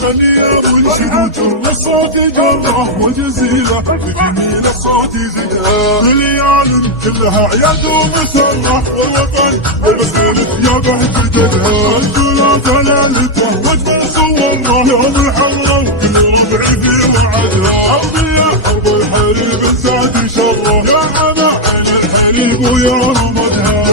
خلي يا منشد الصوت جره وجزيره بجميل الصوت زينه مليان كلها عياد ومسره والوطن والمسيرة يا بهج جدها الثلاثة ليلته وجه صوره يوم الحمراء وكل ربع في وعدها ارضي يا حرب الحريب زاد شره يا عمى على الحريب ويا رمدها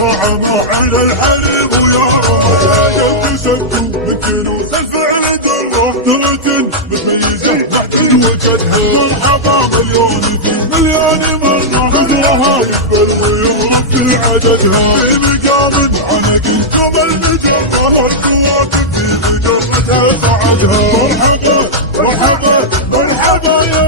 وعمى على الحريب ويا رمدها يوم سبتوا من كنوز الفعل دره درة متميزة بعد وجدها مرحبا مليون في مليون مرة قدرها يكبر ويضرب في عددها في مقام عناقيكم المجرة الكواكب في مجرتها بعدها مرحبا مرحبا مرحبا يا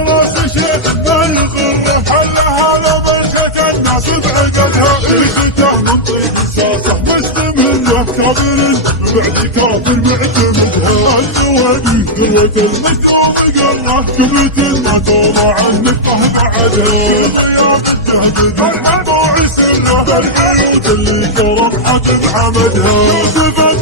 راس شيخ بالغرة حلها لضجة الناس بعددها ريحته من طيب الساطح مستمرة كافر بعد كافر معتمدها الزوادي ذروة المجروم قرة كبرة ما توضع عنك طه بعدها غياب الذهب المطبوع سره الحيوت اللي كرم حاتم حمدها يوسف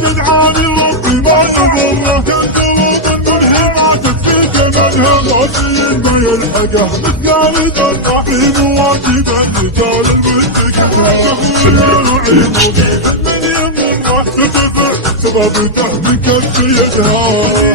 تدعاني ربي ما نضره تنتظر الملهمات في ثمنها غازي ما يلحقه مثقال ذره في مواكب الرجال المنتقمها اخويا عين وفي من يمره ترتفع سبابته من كف يدها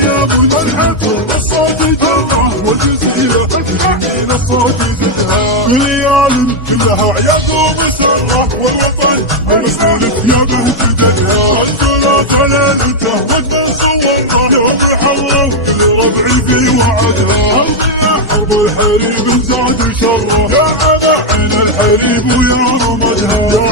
يا ابو الحب الصوت جره والجزيره الجميل الصوت زدها مليان كلها عياد ومسره والوطن المسيرة يا بهج جدها الثلاثة ليلته وجه صوره يوم الحمراء وكل ربع في وعدها ارضي يا حرب الحريب زاد شره يا عمى عين الحريب ويا رمدها يا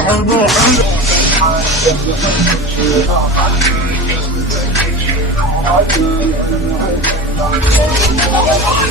عمى عين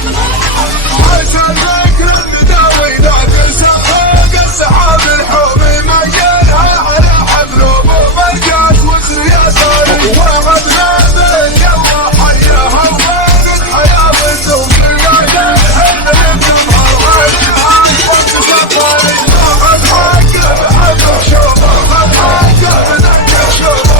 عاش الذكر المداوي ذاك السحاق السحاب الحومي ميلها على حبل ومرقات وزن يساري وغدنا من يلا حياها وفاقد حياة بالزوم الراجل حين يبنظر عليها وقت سفاري وقد حقه بحبه شوفه وقد حقه بذنك شوفه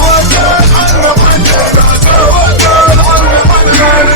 وقد عنه قدينات وقد عنه قدينات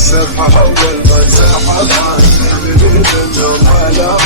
السبحة أول مساحة من النوم على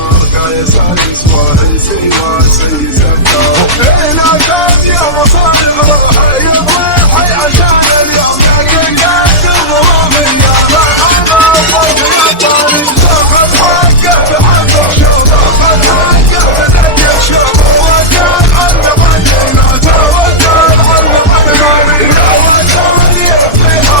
قايس على إسواه سيما سيزمنا هنا كانت يا مصاري غرحي الضيحي عشان اليوم لكن كانت الغرام اليوم أنا أفضل يا طاري ساخذ حقه بحقه شوفه خذ حقه بذنك شوفه وكان عنه قديناته وكان عنه قديناته يا وجاني فيها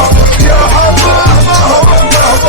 يا حبه لكن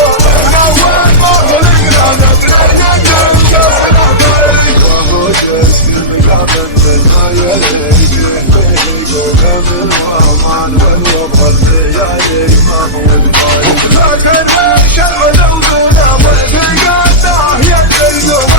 من شر ذنوبنا والتقاطه يقلب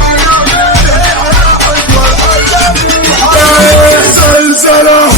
زلزله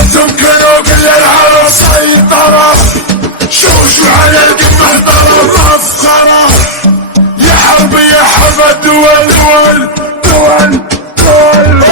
انتم كانوا كل العالم سيطره شوشوا على القمه ضرب مفخره يا حرب يا حرب الدول دول دول دول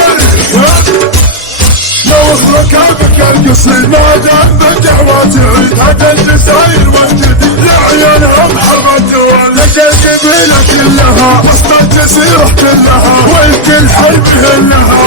لو ركبك القصير ما دام بالدعوات يعيد هذا الجزاير والجديد لعيالهم حرب الدول لك القبيله كلها اصل الجزيره كلها والكل حي بهلها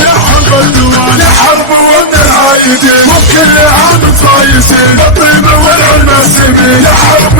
يا حرب الدول يا حرب ود العايدين وكل عام فايزين الطيبه والعلماسمين يا حرب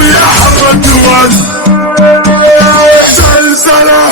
الدول زلزله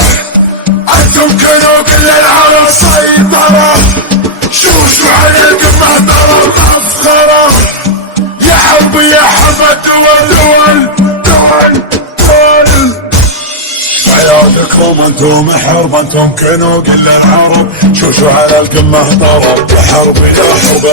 انتم كانوا كل العالم سيطره شوشوا على القمه ضرب مفخره يا حرب الدول دول دول دول حياتكم انتم حرب انتم كانوا كل العرب شوشوا على القمه ضرب يا حرب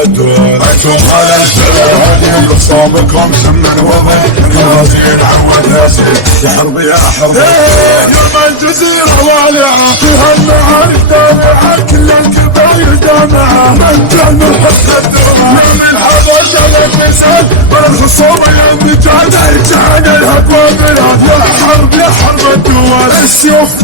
الدول انتم على السلاحين خصامكم سمن وضع غازيين عود ياسين يا حرب يوم الجزيره والعه فيها المعارك دامعه كل القبايل دامعه من جهل من حق الدمع يوم الحبشه للمثال والخصوم الانبجال جعل الهب وبلاد يا حرب حرب الدول السيوف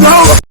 نور